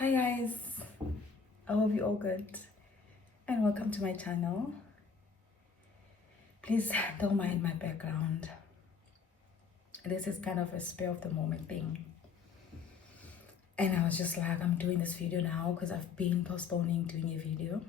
Hi guys, I hope you're all good and welcome to my channel. Please don't mind my background. This is kind of a spur of the moment thing. And I was just like, I'm doing this video now because I've been postponing doing a video.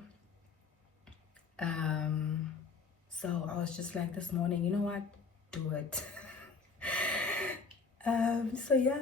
So I was just like this morning, you know what? Do it. So yeah,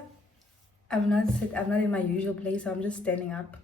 I'm not in my usual place, so I'm just standing up.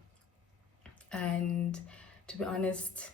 And to be honest,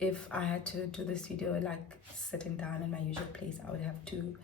if I had to do this video like sitting down in my usual place, I would have to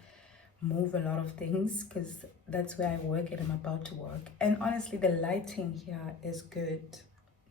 move a lot of things because that's where I work and I'm about to work. And honestly, the lighting here is good.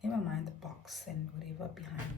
Never mind the box and whatever behind me.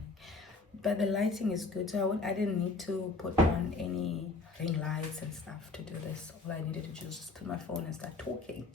But the lighting is good, so I didn't need to put on any ring lights and stuff to do this. All I needed to do was just put my phone and start talking.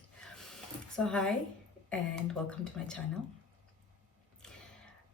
So hi, and welcome to my channel.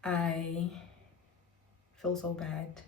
I feel so bad.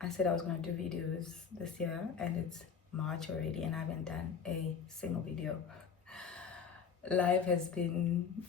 I said I was going to do videos this year and it's March already and I haven't done a single video. Life has been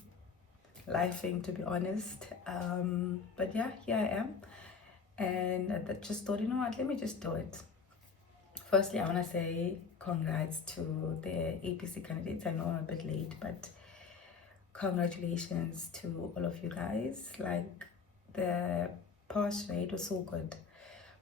lifing, to be honest. But yeah, here I am. And I just thought, you know what, let me just do it. Firstly, I want to say congrats to the APC candidates. I know I'm a bit late, but congratulations to all of you guys. Like, the pass rate was so good.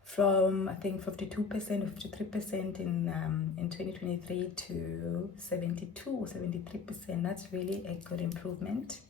From I think 52% or 53% in 2023 to 72 or 73%. That's really a good improvement.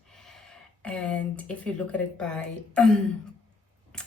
And if you look at it by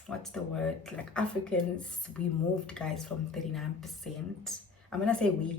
what's the word, like Africans, we moved, guys, from 39%. I'm gonna say we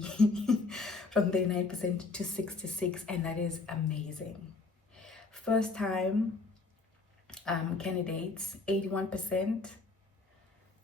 from 39% to 66, and that is amazing. First time candidates 81%.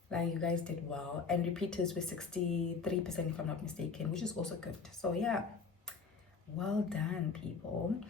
Like, you guys did well, and repeaters were 63% if I'm not mistaken, which is also good. So yeah, well done, people.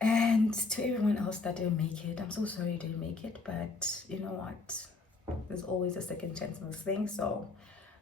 And to everyone else that didn't make it, I'm so sorry you didn't make it, but you know what, there's always a second chance in this thing, so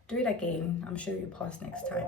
do it again. I'm sure you pass next time.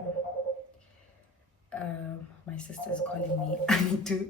My sister's calling me. I need to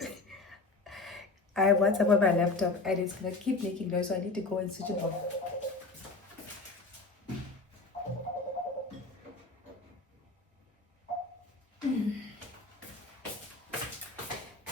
I have WhatsApp on my laptop and it's gonna keep making noise, so I need to go and switch it off.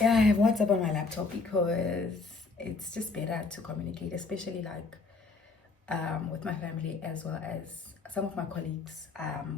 Yeah, I have WhatsApp on my laptop because it's just better to communicate, especially like with my family as well as some of my colleagues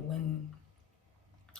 when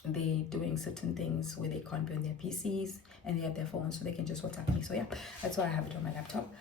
they're doing certain things where they can't be on their PCs and they have their phones, so they can just WhatsApp me. So yeah, that's why I have it on my laptop.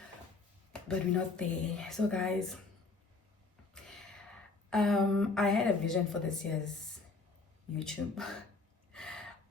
But we're not there. So guys, I had a vision for this year's YouTube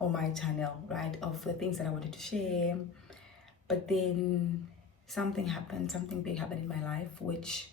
on my channel, right, of the things that I wanted to share. But then something happened, something big happened in my life, which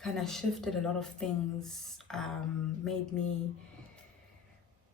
kind of shifted a lot of things, made me,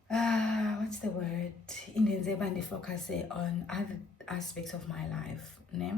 what's the word? In focus on other aspects of my life. Ne?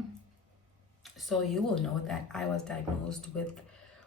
So you will know that I was diagnosed with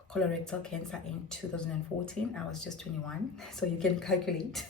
colorectal cancer in 2014. I was just 21, so you can calculate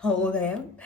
how old I am.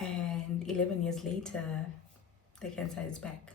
And 11 years later, the cancer is back.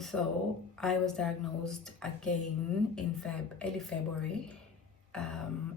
So I was diagnosed again in early February,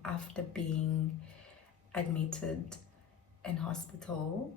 after being admitted in hospital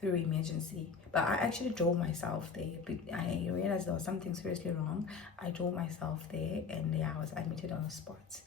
through emergency. But I actually drove myself there. I realized there was something seriously wrong. I drove myself there, and yeah, I was admitted on the spot.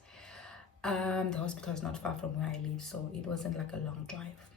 The hospital is not far from where I live, so it wasn't like a long drive.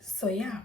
So yeah,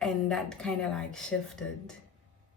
and that kind of like shifted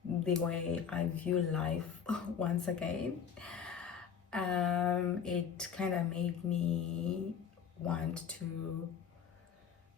the way I view life once again. It kind of made me want to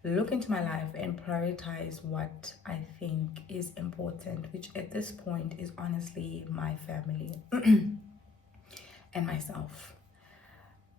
look into my life and prioritize what I think is important, which at this point is honestly my family and myself.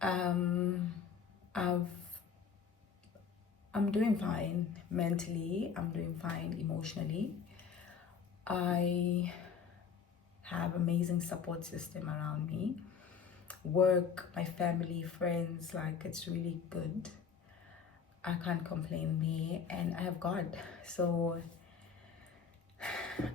I'm doing fine mentally, I'm doing fine emotionally. I have amazing support system around me. Work, my family, friends, like, it's really good. I can't complain there, and I have God. So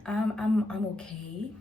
I'm okay.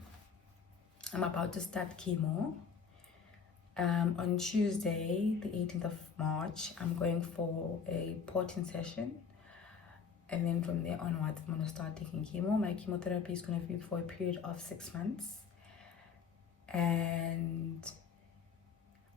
I'm about to start chemo. On Tuesday, the 18th of March, I'm going for a porting session. And then from there onwards, I'm going to start taking chemo. My chemotherapy is going to be for a period of 6 months. And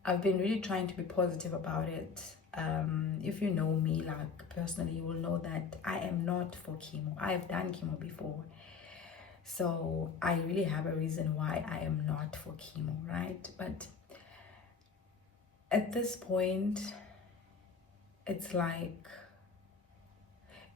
I've been really trying to be positive about it. If you know me, like personally, you will know that I am not for chemo. I have done chemo before. So I really have a reason why I am not for chemo, right? But at this point, it's like,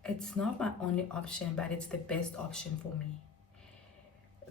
it's not my only option, but it's the best option for me.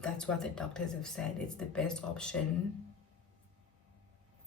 That's what the doctors have said. It's the best option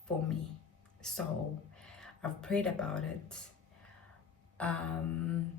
for me. So I've prayed about it. And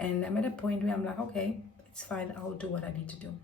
I'm at a point where I'm like, okay, it's fine. I'll do what I need to do.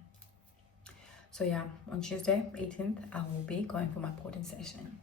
So yeah, on Tuesday, 18th, I will be going for my porting session.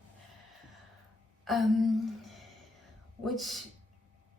Which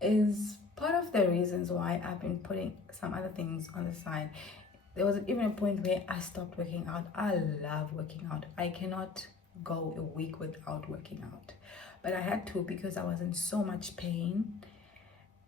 is part of the reasons why I've been putting some other things on the side. There was even a point where I stopped working out. I love working out. I cannot go a week without working out. But I had to because I was in so much pain.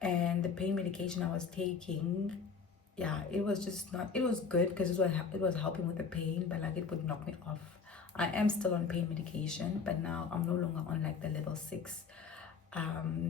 And the pain medication I was taking, yeah, it was just not, it was good because it was helping with the pain, but like it would knock me off. I am still on pain medication, but now I'm no longer on like the level 6.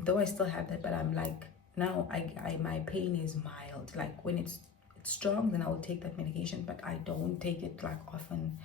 Though I still have that, but I'm like, now I my pain is mild. Like when it's strong, then I will take that medication, but I don't take it like often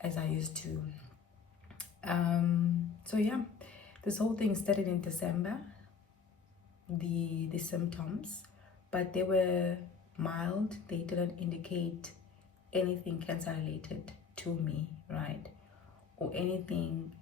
as I used to. So yeah, this whole thing started in December, the symptoms, but they were mild. They didn't indicate anything cancer related to me, right? Or anything,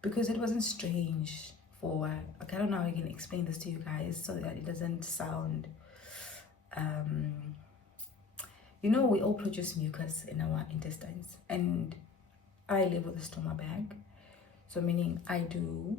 because it wasn't strange for, like, I don't know how I can explain this to you guys so that it doesn't sound, you know, we all produce mucus in our intestines, and I live with a stoma bag, so meaning I do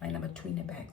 my number 2 in a bag.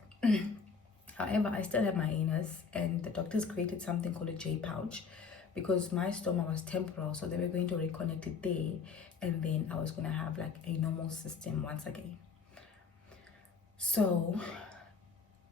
However, I still have my anus, and the doctors created something called a J pouch because my stoma was temporal, so they were going to reconnect it there, and then I was going to have like a normal system once again. So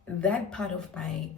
that part of my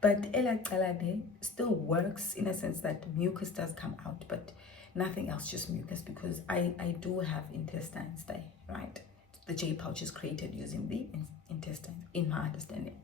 but elacalade still works in a sense that mucus does come out, but nothing else, just mucus, because I do have intestines there, right? The J pouch is created using the intestine, in my understanding.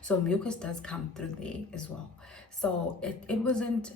So mucus does come through there as well. So it wasn't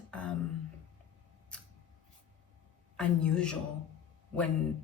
unusual when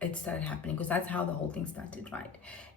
it started happening, because that's how the whole thing started, right?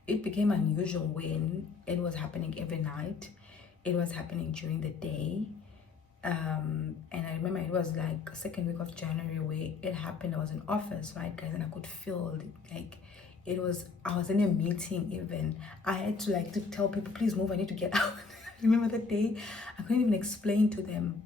It became unusual when it was happening every night. It was happening during the day. And I remember it was like second week of January where it happened. I was in office, right, guys, and I could feel it, like it was, I was in a meeting even. I had to like to tell people, please move, I need to get out. Remember that day? I couldn't even explain to them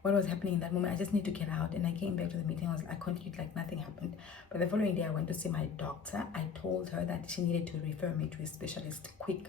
what was happening in that moment. I just need to get out. And I came back to the meeting. I continued like nothing happened. But the following day I went to see my doctor. I told her that she needed to refer me to a specialist quick,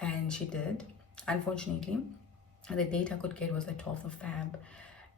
and she did. Unfortunately, the date I could get was the 12th of Feb.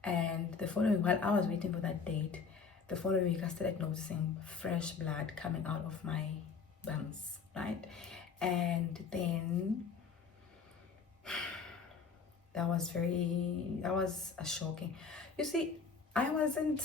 And the following, while I was waiting for that date, the following week I started noticing fresh blood coming out of my bums, right? And then that was a shocking. You see, I wasn't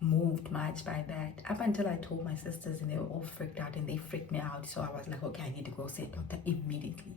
moved much by that up until I told my sisters, and they were all freaked out, and they freaked me out. So I was like, okay, I need to go see a doctor immediately.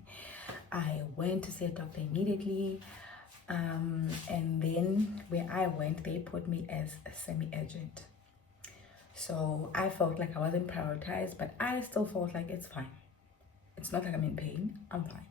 I went to see a doctor immediately, and then where I went, they put me as a semi-urgent. So I felt like I wasn't prioritized, but I still felt like it's fine. It's not like I'm in pain, I'm fine.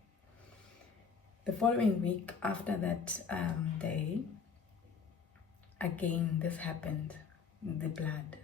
The following week after that day, again this happened, the blood,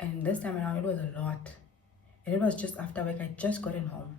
and this time around it was a lot, and it was just after work. I just gotten home,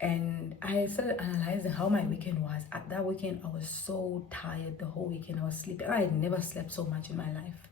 and I started analyzing how my weekend was. At that weekend I was so tired. The whole weekend I was sleeping. I had never slept so much in my life.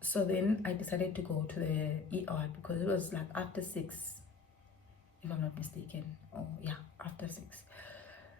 So then I decided to go to the ER because it was like after 6, if I'm not mistaken. Oh yeah, after 6.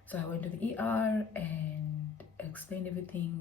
So I went to the ER and explained everything,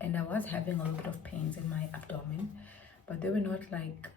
and I was having a lot of pains in my abdomen, but they were not like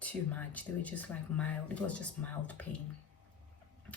too much. They were just like mild. It was just mild pain.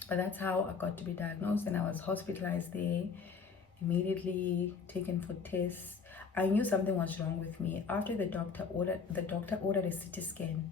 But that's how I got to be diagnosed, and I was hospitalized there, immediately taken for tests. I knew something was wrong with me after the doctor ordered a CT scan.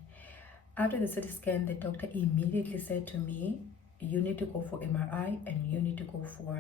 After the CT scan, the doctor immediately said to me, you need to go for MRI and you need to go for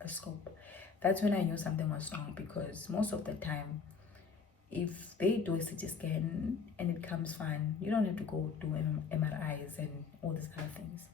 a scope. That's when I knew something was wrong, because most of the time, if they do a CT scan and it comes fine, you don't have to go do MRIs and all these other things.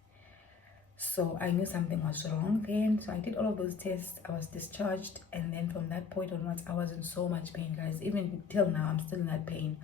So I knew something was wrong then. So I did all of those tests. I was discharged, and then from that point onwards, I was in so much pain, guys. Even till now, I'm still in that pain.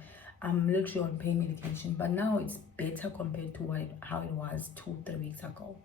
I'm literally on pain medication, but now it's better compared to how it was 2-3 weeks ago.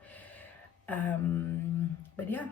But yeah,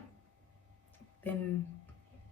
then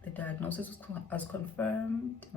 the diagnosis was confirmed,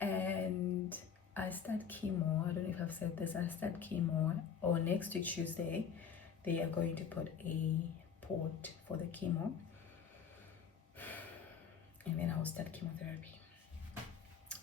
and I start chemo. I don't know if I've said this. I start chemo, or next week Tuesday, they are going to put a port for the chemo, and then I will start chemotherapy.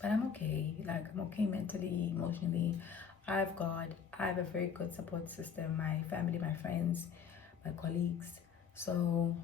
But I'm okay. Like, I'm okay mentally, emotionally. I have a very good support system. My family, my friends, my colleagues. So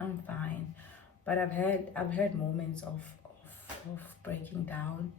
I'm fine. But I've had moments of breaking down.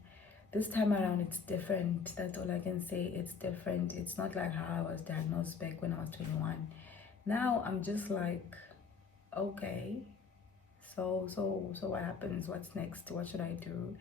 This time around, it's different. That's all I can say. It's different. It's not like how I was diagnosed back when I was 21. Now I'm just like, okay, so what happens? What's next? What should I do?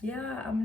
Yeah, I'm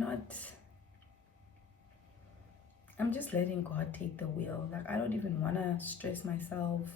just letting God take the wheel. Like, I don't even want to stress myself.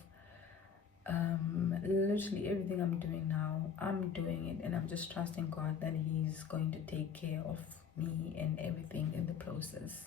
Literally everything I'm doing now, I'm doing it, and I'm just trusting God that He's going to take care of me and everything in the process.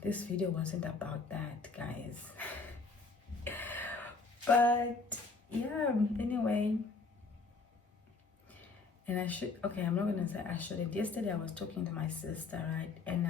This video wasn't about that, guys. But yeah, anyway. And I'm not gonna say I shouldn't. Yesterday I was talking to my sister, right? And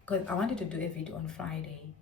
because I wanted to do a video on Friday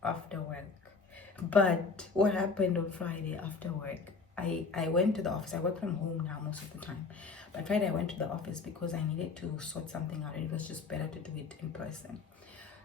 after work. But what happened on Friday after work, I went to the office. I work from home now most of the time. But Friday I went to the office because I needed to sort something out, and it was just better to do it in person.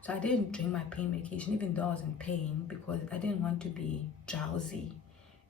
So I didn't drink my pain medication, even though I was in pain, because I didn't want to be drowsy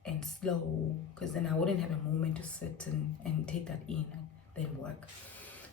and slow, because then I wouldn't have a moment to sit and take that in and then work.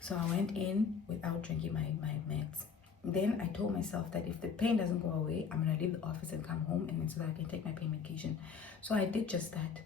So I went in without drinking my meds. Then I told myself that if the pain doesn't go away, I'm gonna leave the office and come home, and then so that I can take my pain medication. So I did just that.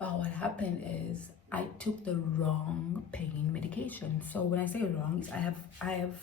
But what happened is I took the wrong pain medication. So when I say wrong, is I have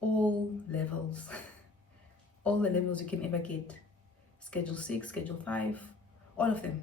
all levels, all the levels you can ever get. Schedule 6, Schedule 5, all of them.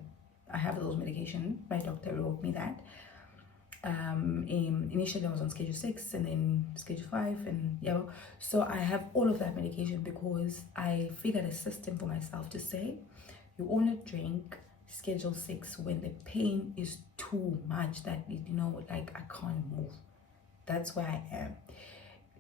I have those medication. My doctor wrote me that. Initially I was on Schedule 6 and then Schedule 5, and yeah. So I have all of that medication because I figured a system for myself to say, you only drink Schedule 6 when the pain is too much that, like, I can't move. That's where I am.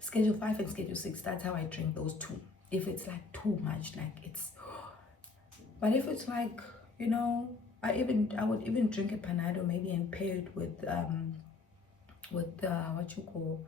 Schedule 5 and Schedule 6, that's how I drink those two. If it's like too much, like it's... But if it's like, I would even drink a Panado maybe and pair it with what you call,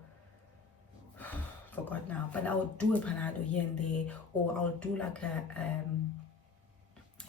forgot now, but I would do a Panado here and there, or I'll do like a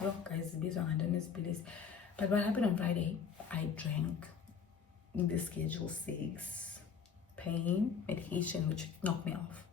oh guys, these are please. But what happened on Friday, I drank the Schedule 6 pain medication, which knocked me off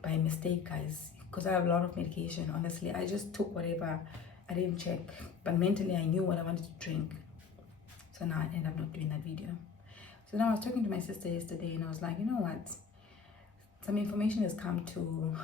by mistake, guys, because I have a lot of medication. Honestly, I just took whatever. I didn't check, but mentally I knew what I wanted to drink. So now I end up not doing that video. So now I was talking to my sister yesterday, and I was like, you know what, some information has come to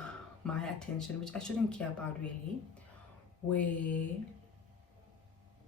my attention, which I shouldn't care about really, where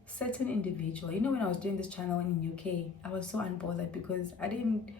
certain individual, when I was doing this channel in UK, I was so unbothered because I didn't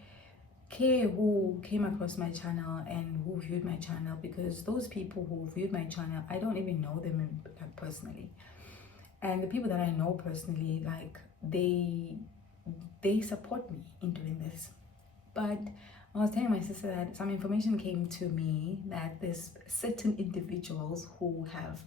care who came across my channel and who viewed my channel, because those people who viewed my channel, I don't even know them personally. And the people that I know personally, like they support me in doing this. But I was telling my sister that some information came to me that there's certain individuals who have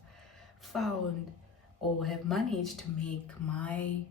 found or have managed to make my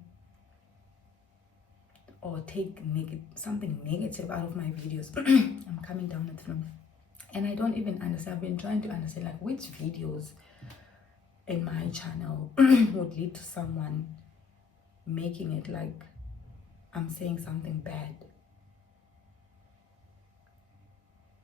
or take something negative out of my videos. I'm coming down with flu, and I don't even understand. I've been trying to understand like which videos in my channel would lead to someone making it like I'm saying something bad.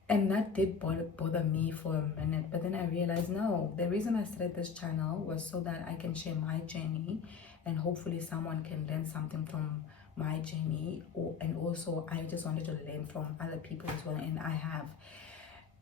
And that did bother me for a minute, but then I realized no, the reason I started this channel was so that I can share my journey, and hopefully someone can learn something from my journey, and also I just wanted to learn from other people as well, and I have.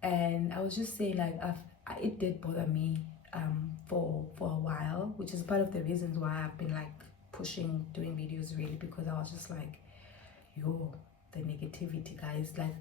And I was just saying like it did bother me for a while, which is part of the reasons why I've been like pushing doing videos, really, because I was just like, yo, the negativity, guys, like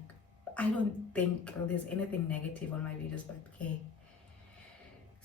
I don't think there's anything negative on my videos, but okay,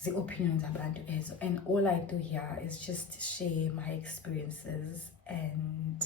the opinions abantu ezo, and all I do here is just share my experiences and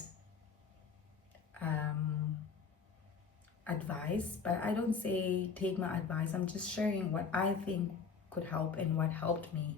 advice. But I don't say take my advice, I'm just sharing what I think could help and what helped me.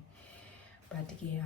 But yeah,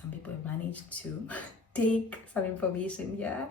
some people have managed to take some information here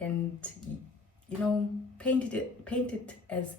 and, you know, paint it as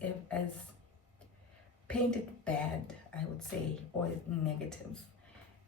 paint it bad, I would say, or negative.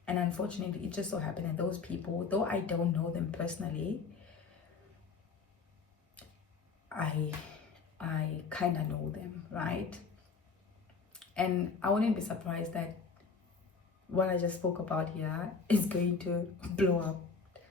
And unfortunately, it just so happened that those people, though I don't know them personally, I kind of know them, right? And I wouldn't be surprised that what I just spoke about here is going to blow up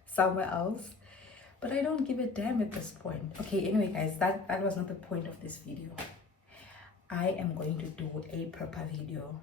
somewhere else. But I don't give a damn at this point. Okay, anyway, guys, that was not the point of this video. I am going to do a proper video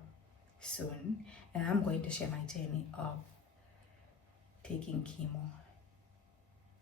soon, and I'm going to share my journey of taking chemo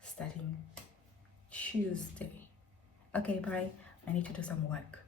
starting Tuesday. Okay, bye. I need to do some work.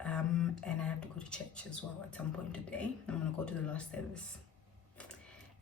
And I have to go to church as well at some point today. I'm gonna go to the last service.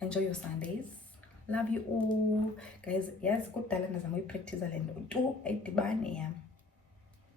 Enjoy your Sundays. Love you all, guys. Yes, good talent as I practice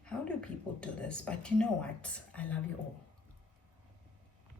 how do people do this? But you know what? I love you all.